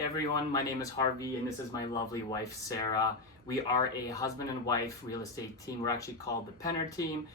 Hey everyone, my name is Harvey and this is my lovely wife Sarah. We are a husband and wife real estate team. We're actually called the Penner team.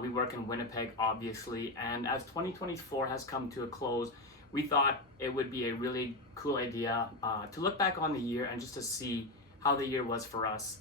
We work in Winnipeg obviously, and as 2024 has come to a close, we thought it would be a really cool idea to look back on the year and just to see how the year was for us.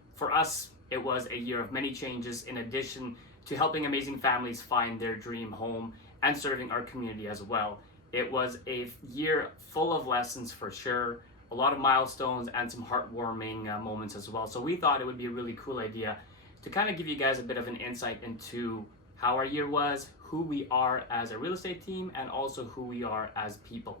For us, it was a year of many changes in addition to helping amazing families find their dream home and serving our community as well. It was a year full of lessons for sure, a lot of milestones and some heartwarming moments as well. So we thought it would be a really cool idea to kind of give you guys a bit of an insight into how our year was, who we are as a real estate team, and also who we are as people.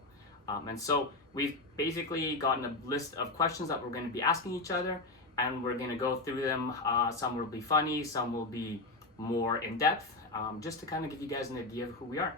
And so we've basically gotten a list of questions that we're going to be asking each other, and we're going to go through them. Some will be funny, some will be more in depth, just to kind of give you guys an idea of who we are.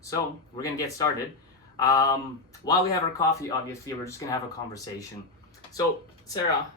So we're gonna get started. While we have our coffee, obviously, we're just gonna have a conversation. So Sarah,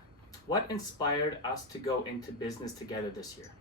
what inspired us to go into business together this year?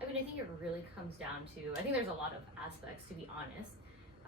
I mean, I think it really comes down to, I think there's a lot of aspects, to be honest.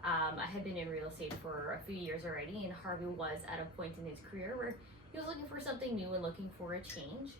I had been in real estate for a few years already, and Harvey was at a point in his career where he was looking for something new and looking for a change.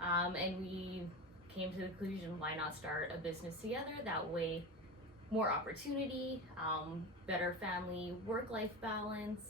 And we came to the conclusion, why not start a business together? That way, more opportunity, better family work-life balance.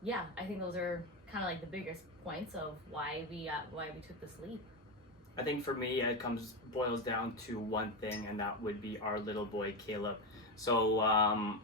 Yeah, I think those are kind of like the biggest points of why we took this leap. I think for me, it boils down to one thing, and that would be our little boy Caleb. So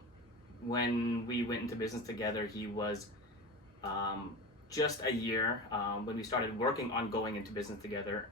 when we went into business together, he was just a year. When we started working on going into business together,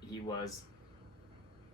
he was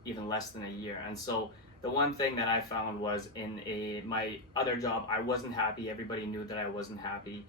even less than a year. And so the one thing that I found was in my other job, I wasn't happy. Everybody knew that I wasn't happy.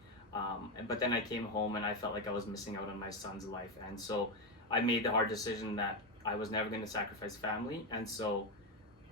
But then I came home and I felt like I was missing out on my son's life. And so I made the hard decision that I was never going to sacrifice family. And so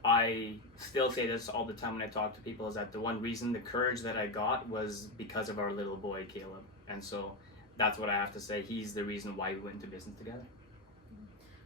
I still say this all the time when I talk to people, is that the one reason, the courage that I got, was because of our little boy, Caleb. And so that's what I have to say. He's the reason why we went into business together.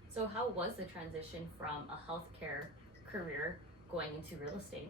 So how was the transition from a healthcare career going into real estate?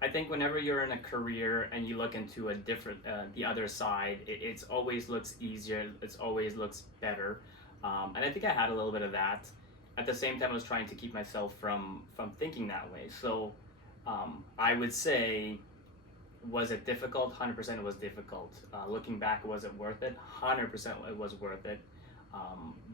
I think whenever you're in a career and you look into a different, the other side, it always looks easier. It always looks better. And I think I had a little bit of that. At the same time, I was trying to keep myself from thinking that way. So I would say, was it difficult? 100% it was difficult. Looking back, was it worth it? 100% it was worth it.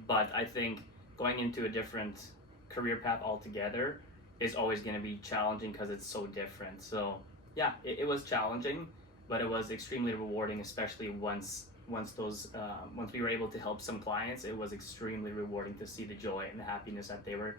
But I think going into a different career path altogether is always going to be challenging because it's so different. So yeah, it was challenging, but it was extremely rewarding, especially once we were able to help some clients. It was extremely rewarding to see the joy and the happiness that they were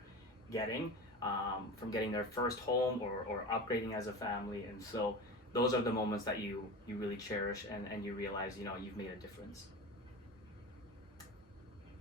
getting from getting their first home or upgrading as a family. And so those are the moments that you really cherish and you realize, you've made a difference.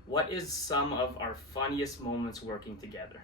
What is some of our funniest moments working together?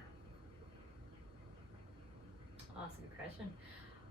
Oh, that's a good question.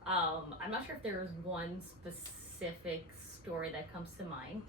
I'm not sure if there's one specific story that comes to mind.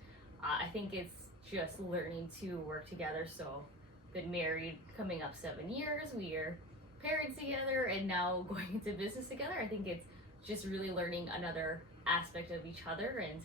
I think it's just learning to work together. So, been married coming up 7 years. We are parents together, and now going into business together. I think it's just really learning another aspect of each other and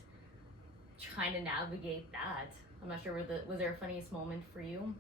trying to navigate that. I'm not sure, was there a funniest moment for you?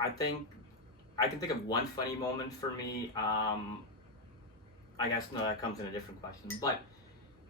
I think I can think of one funny moment for me. I guess no, that comes in a different question. But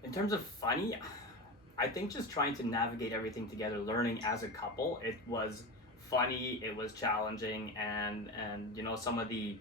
in terms of funny, I think just trying to navigate everything together, learning as a couple, it was funny, it was challenging, and some of the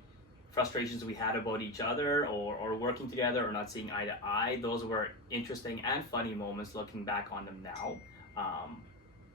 frustrations we had about each other or working together or not seeing eye to eye, those were interesting and funny moments looking back on them now.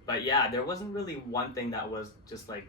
But yeah, there wasn't really one thing that was just like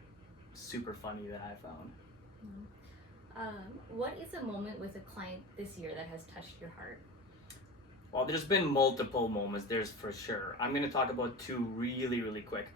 super funny that I found. What is a moment with a client this year that has touched your heart? Well, there's been multiple moments, there's for sure. I'm going to talk about two really, really quick.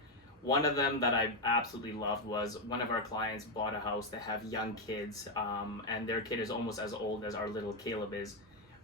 One of them that I absolutely loved was one of our clients bought a house. They have young kids, and their kid is almost as old as our little Caleb is,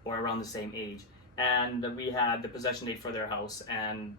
or around the same age. And we had the possession date for their house, and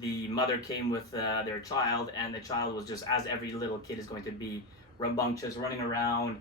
the mother came with their child, and the child was just, as every little kid is going to be, rambunctious, running around,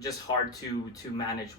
just hard to manage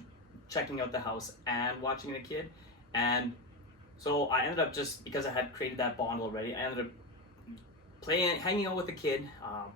checking out the house and watching the kid. And so I ended up, just because I had created that bond already, I ended up hanging out with the kid,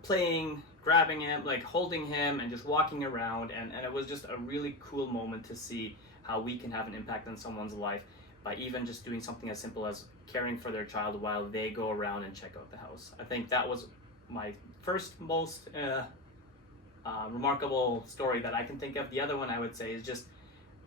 playing, grabbing him, like holding him, and just walking around. And it was just a really cool moment to see how we can have an impact on someone's life by even just doing something as simple as caring for their child while they go around and check out the house. I think that was my first most remarkable story that I can think of. The other one I would say is just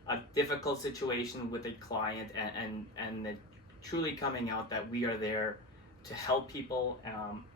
a difficult situation with a client, and it truly coming out that we are there to help people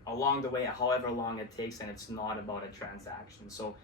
along the way, however long it takes, and it's not about a transaction. So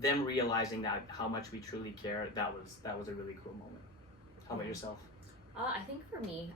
them realizing that how much we truly care, that was a really cool moment. How about yourself? I think for me,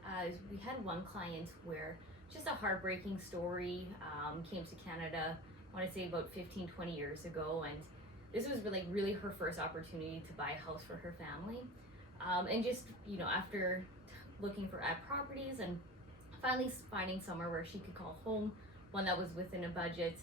we had one client where just a heartbreaking story, came to Canada, I want to say about 15, 20 years ago, and this was really her first opportunity to buy a house for her family. And just, after looking at properties and finally finding somewhere where she could call home, one that was within a budget,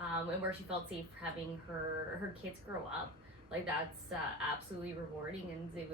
and where she felt safe having her kids grow up. That's absolutely rewarding, and it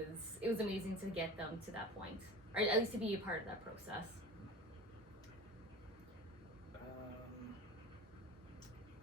was amazing to get them to that point, or at least to be a part of that process.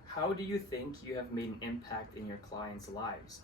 How do you think you have made an impact in your clients' lives?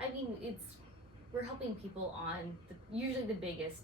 I mean, we're helping people on usually the biggest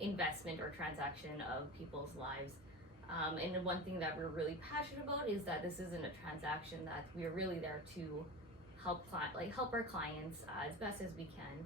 investment or transaction of people's lives. And the one thing that we're really passionate about is that this isn't a transaction, that we are really there to help our clients as best as we can.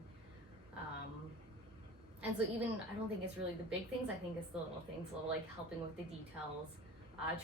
And so even, I don't think it's really the big things, I think it's the little things, helping with the details,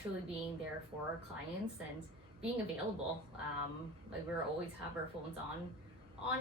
truly being there for our clients and being available. We always have our phones on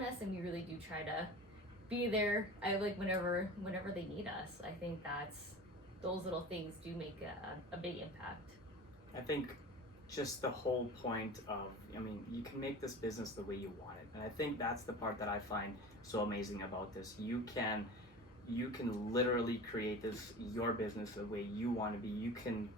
us, and we really do try to be there whenever they need us. I think those little things do make a big impact. I think just the whole point of, you can make this business the way you want it. And I think that's the part that I find so amazing about this. You can literally create your business the way you want to be. You can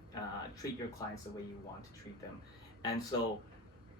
treat your clients the way you want to treat them. And so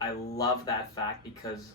I love that fact, because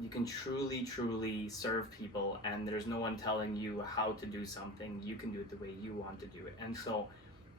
you can truly serve people, and there's no one telling you how to do something. You can do it the way you want to do it. And so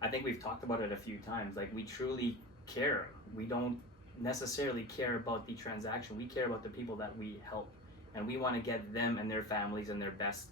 I think we've talked about it a few times. We truly care. We don't necessarily care about the transaction. We care about the people that we help, and we want to get them and their families in their best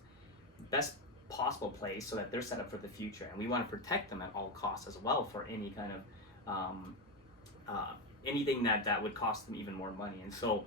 possible place so that they're set up for the future. And we want to protect them at all costs as well for any kind of anything that would cost them even more money. And so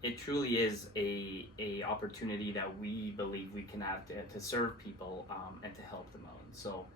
it truly is a opportunity that we believe we can have to serve people and to help them out. So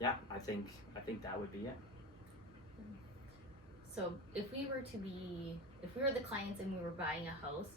yeah, I think that would be it. So if we were the clients and we were buying a house,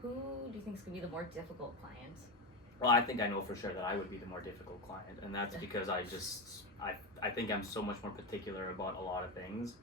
who do you think is going to be the more difficult client? Well, I think I know for sure that I would be the more difficult client, and that's because I think I'm so much more particular about a lot of things.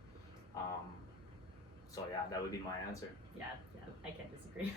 So yeah, that would be my answer. Yeah, I can't disagree.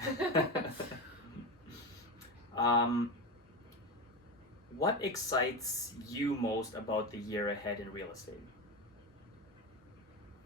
What excites you most about the year ahead in real estate?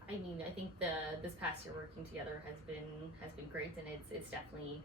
I mean, I think this past year working together has been great, and it's definitely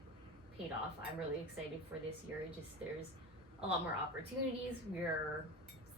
paid off. I'm really excited for this year. There's a lot more opportunities. We're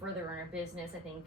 further in our business, I think,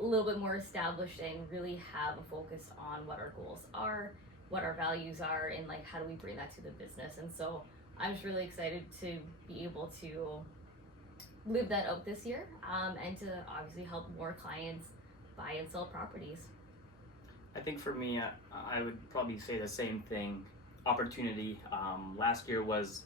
a little bit more established, and really have a focus on what our goals are, what our values are, and how do we bring that to the business. And so I'm just really excited to be able to live that out this year, and to obviously help more clients buy and sell properties. I think for me, I would probably say the same thing. Opportunity. Last year was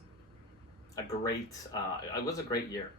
a great year.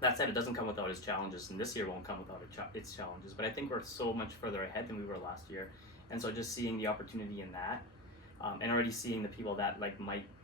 That said, it doesn't come without its challenges, and this year won't come without its challenges. But I think we're so much further ahead than we were last year, and so just seeing the opportunity in that, and already seeing the people that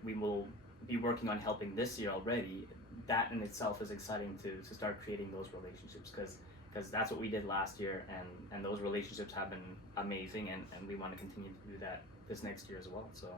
we will be working on helping this year already. That in itself is exciting to start creating those relationships, because that's what we did last year, and those relationships have been amazing, and we want to continue to do that this next year as well. So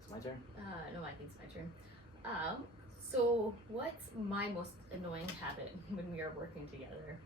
it's my turn. No, I think it's my turn. So what's my most annoying habit when we are working together?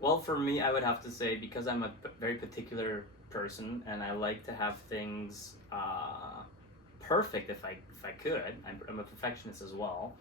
Well, for me, I would have to say, because I'm a very particular person, and I like to have things perfect if I could. I'm a perfectionist as well.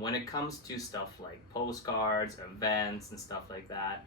When it comes to stuff like postcards, events, and stuff like that,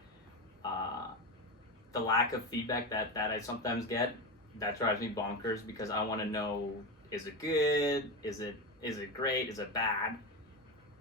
the lack of feedback that I sometimes get, that drives me bonkers, because I want to know, is it good? Is it great? Is it bad?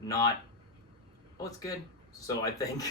Not, oh, it's good. So I think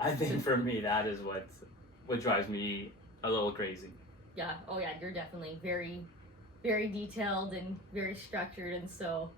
I think for me that is what drives me a little crazy. Yeah. Oh yeah, you're definitely very, very detailed and very structured, and so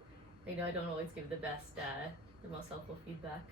I don't always give the best, the most helpful feedback.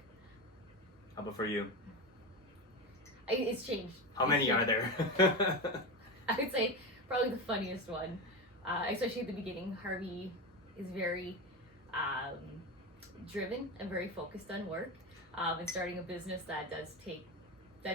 How about for you? It's changed. How many are there? I would say probably the funniest one, especially at the beginning. Harvey is very driven and very focused on work, and starting a business that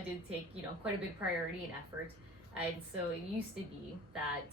did take quite a big priority and effort. And so it used to be that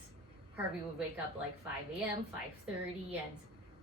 Harvey would wake up like 5 a.m., 5:30, and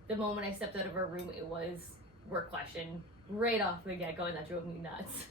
the moment I stepped out of our room, it was work question right off the get-go, and that drove me nuts.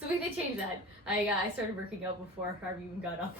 So we did change that. I started working out before Harvey even got up.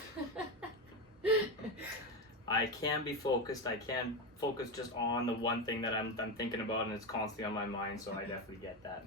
I can be focused. I can focus just on the one thing that I'm thinking about, and it's constantly on my mind. So I definitely get that.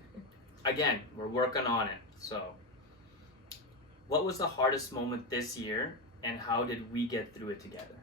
Again, we're working on it. So, what was the hardest moment this year, and how did we get through it together?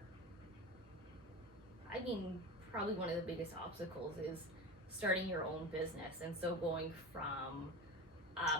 I mean, probably one of the biggest obstacles is starting your own business, and so going from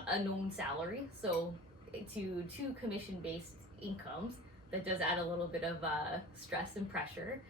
a known salary to two commission-based incomes. That does add a little bit of stress and pressure,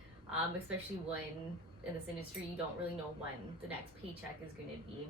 especially when in this industry you don't really know when the next paycheck is going to be.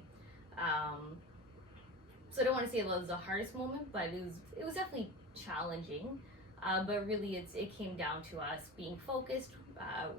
So I don't want to say it was the hardest moment, but it was definitely challenging. But really, it came down to us being focused,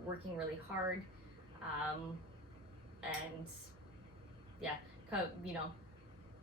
working really hard, and yeah,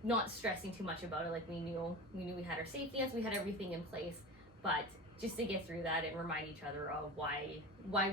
not stressing too much about it. Like we knew we had our safety nets, we had everything in place, but just to get through that and remind each other of why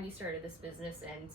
we started this business, and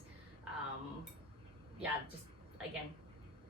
just again,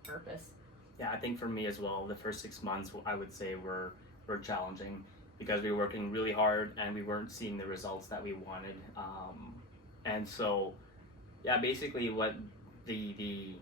purpose. Yeah, I think for me as well, the first 6 months I would say were challenging, because we were working really hard and we weren't seeing the results that we wanted. And so, yeah, basically what the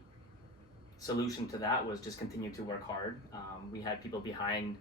solution to that was just continue to work hard. We had people behind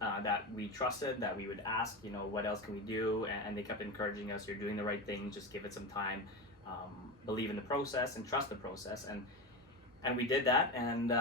that we trusted, that we would ask, what else can we do? And they kept encouraging us, you're doing the right thing, just give it some time, believe in the process and trust the process. And we did that, and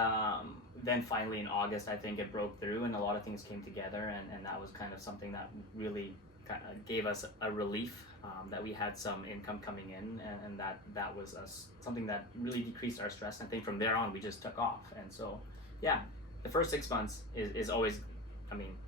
then finally in August, I think it broke through and a lot of things came together, and that was kind of something that really kind of gave us a relief, that we had some income coming in, and that was something that really decreased our stress. And I think from there on, we just took off. And so, yeah, the first 6 months is always,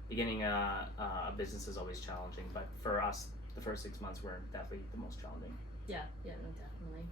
beginning a business is always challenging, but for us, the first 6 months were definitely the most challenging. Yeah, no, definitely.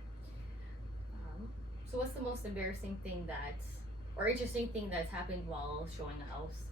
So what's the most embarrassing thing or interesting thing that's happened while showing a house?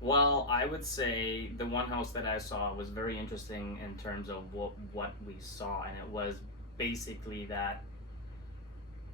Well, I would say the one house that I saw was very interesting in terms of what we saw, and it was basically that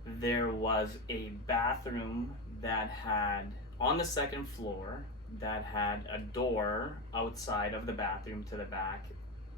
there was a bathroom that had, on the second floor, that had a door outside of the bathroom to the back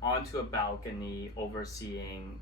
onto a balcony overseeing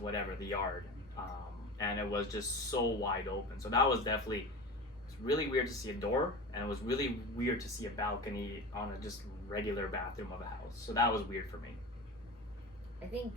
whatever, the yard, and it was just so wide open. So that was definitely, it's really weird to see a door, and it was really weird to see a balcony on a just regular bathroom of a house. So that was weird for me. I think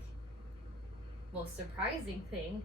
most surprising thing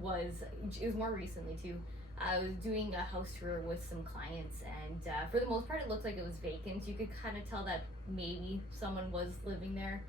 was, it was more recently too. I was doing a house tour with some clients, and for the most part it looked like it was vacant. You could kind of tell that maybe someone was living there,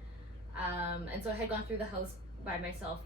and so I had gone through the house by myself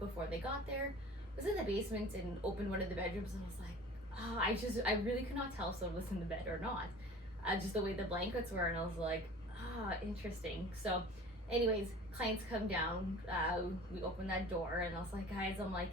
before they got there. I was in the basement and opened one of the bedrooms, and I was like, I really could not tell if someone was in the bed or not, just the way the blankets were. And I was like, interesting. So anyways, clients come down, we open that door, and I was like, guys, I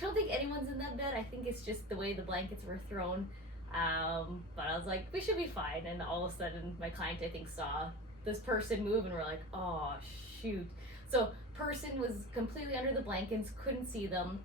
don't think anyone's in that bed. I think it's just the way the blankets were thrown. But I was like, we should be fine. And all of a sudden, my client, I think, saw this person move, and we're like, oh, shoot. So person was completely under the blankets, couldn't see them.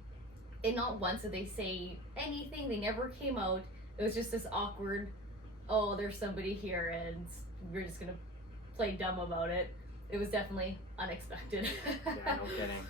And not once did they say anything. They never came out. It was just this awkward, oh, there's somebody here and we're just gonna play dumb about it. It was definitely unexpected. Yeah, no kidding.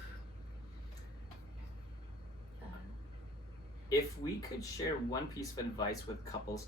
If we could share one piece of advice with couples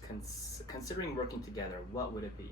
considering working together, what would it be?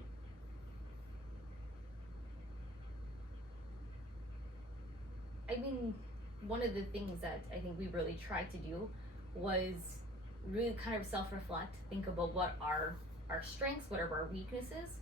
I mean, one of the things that I think we really tried to do was really kind of self-reflect, think about what are our strengths, what are our weaknesses,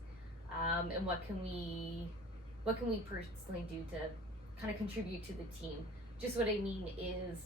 and what can we personally do to kind of contribute to the team. Just what I mean is,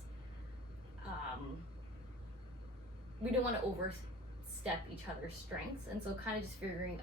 we don't want to overstep each other's strengths, and so kind of just figure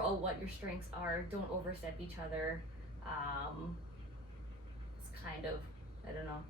out what your strengths are. Don't overstep each other. It's kind of, I don't know,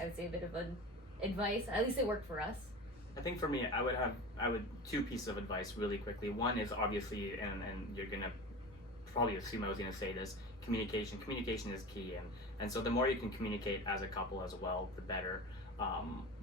I would say a bit of an advice. At least it worked for us. I think for me, I would two pieces of advice really quickly. One is obviously, and you're gonna probably assume I was gonna say this, communication. Communication is key, and so the more you can communicate as a couple as well, the better.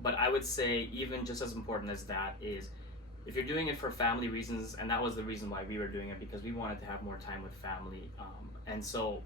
But I would say even just as important as that is, if you're doing it for family reasons, and that was the reason why we were doing it, because we wanted to have more time with family, and so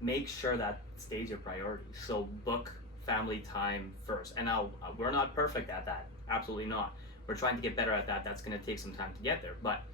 make sure that stays your priority. So book family time first. And now we're not perfect at that, absolutely not. We're trying to get better at that. That's going to take some time to get there, but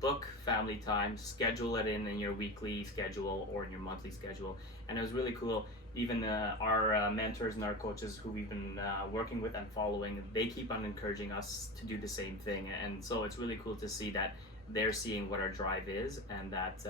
book family time, schedule it in your weekly schedule or in your monthly schedule. And it was really cool. Even our mentors and our coaches who we've been working with and following, they keep on encouraging us to do the same thing. And so it's really cool to see that they're seeing what our drive is and that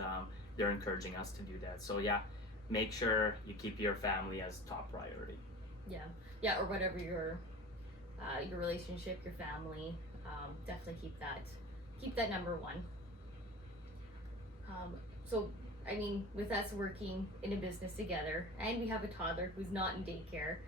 they're encouraging us to do that. So yeah, make sure you keep your family as top priority. Yeah, or whatever your relationship, your family, definitely keep that number one. So I mean, with us working in a business together, and we have a toddler who's not in daycare,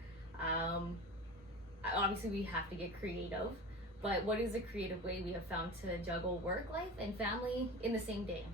obviously we have to get creative. But what is a creative way we have found to juggle work life and family in the same day?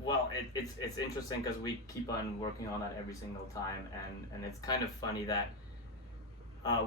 Well, it's interesting because we keep on working on that every single time, and it's kind of funny that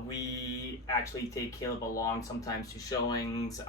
we actually take Caleb along sometimes to showings.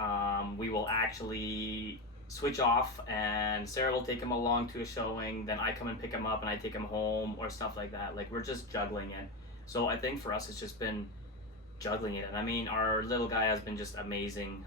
We will actually switch off, and Sarah will take him along to a showing, then I come and pick him up and I take him home or stuff like that. Like, we're just juggling it. So I think for us it's just been juggling it. And I mean, our little guy has been just amazing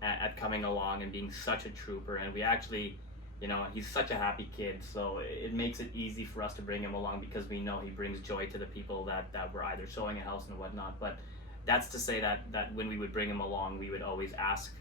at coming along and being such a trooper, and we actually, you know, he's such a happy kid, so it makes it easy for us to bring him along because we know he brings joy to the people that we're either showing a house and whatnot. But that's to say that when we would bring him along, we would always ask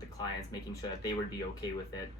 the clients, making sure that they would be okay with it.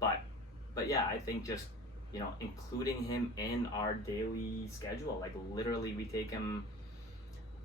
But yeah, I think just, you know, including him in our daily schedule. Like, literally, we take him,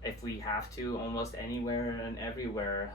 if we have to, almost anywhere and everywhere,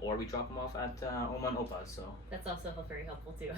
or we drop him off at Oma and Opa's. So that's also very helpful too.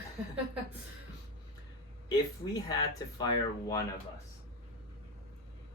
If we had to fire one of us,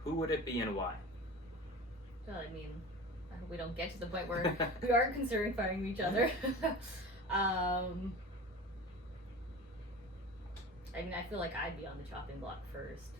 who would it be and why? Well, I mean, I hope we don't get to the point where we are considering firing each other. I mean, I feel like I'd be on the chopping block first.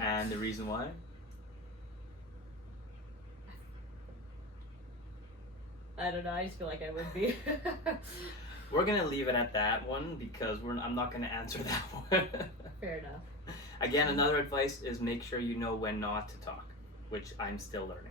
And the reason why? I don't know, I just feel like I would be. We're gonna leave it at that one because I'm not gonna answer that one. Fair enough. Again, another advice is make sure you know when not to talk, which I'm still learning.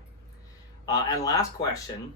And last question,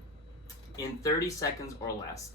in 30 seconds or less,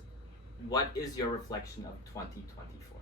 what is your reflection of 2024?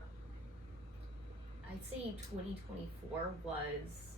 I'd say 2024 was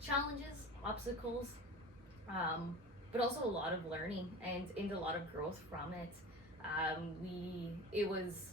challenges, obstacles, but also a lot of learning and a lot of growth from it. It was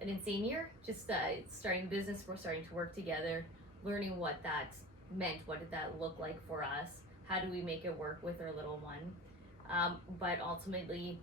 an insane year, just starting business, we're starting to work together, learning what that meant, what did that look like for us, how do we make it work with our little one. But ultimately,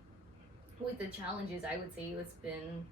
with the challenges, I would say it's been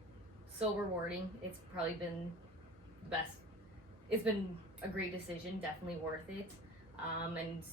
so rewarding. It's probably been the best. It's been a great decision, definitely worth it. And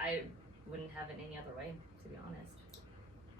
I wouldn't have it any other way, to be honest.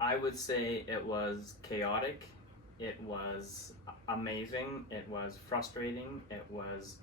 I would say it was chaotic, it was amazing, it was frustrating, it was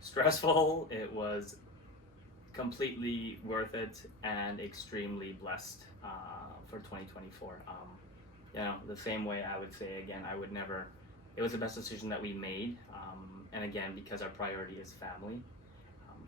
stressful, it was completely worth it and extremely blessed for 2024. The same way I would say again, I would never. It was the best decision that we made, and again, because our priority is family.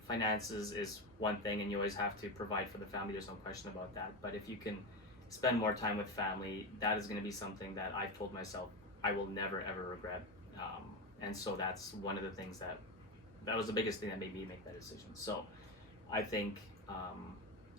Finances is one thing, and you always have to provide for the family. There's no question about that. But if you can spend more time with family, that is going to be something that I've told myself I will never ever regret. And so that's one of the things that was the biggest thing that made me make that decision. So I think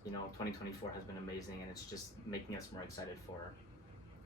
2024 has been amazing, and it's just making us more excited for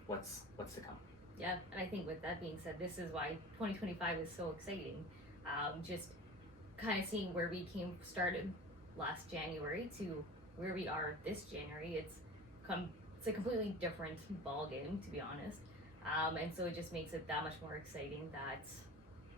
what's to come. Yeah, and I think with that being said, this is why 2025 is so exciting. Just kind of seeing where we started last January to where we are this January. It's a completely different ball game, to be honest. And so it just makes it that much more exciting that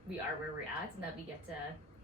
we are where we're at and that we get to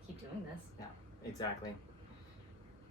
keep doing this. Yeah, exactly.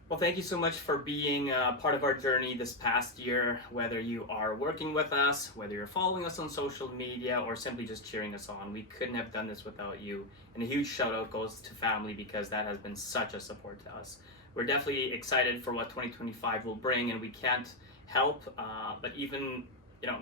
Well, thank you so much for being part of our journey this past year, whether you are working with us, whether you're following us on social media, or simply just cheering us on. We couldn't have done this without you. And a huge shout out goes to family, because that has been such a support to us. We're definitely excited for what 2025 will bring, and we can't help,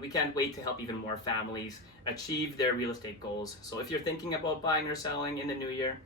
we can't wait to help even more families achieve their real estate goals. So if you're thinking about buying or selling in the new year,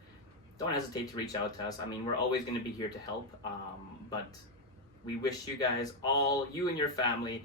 don't hesitate to reach out to us. I mean, we're always going to be here to help, but we wish you guys, all you and your family,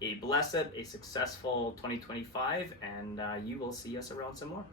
a blessed, a successful 2025, and you will see us around some more.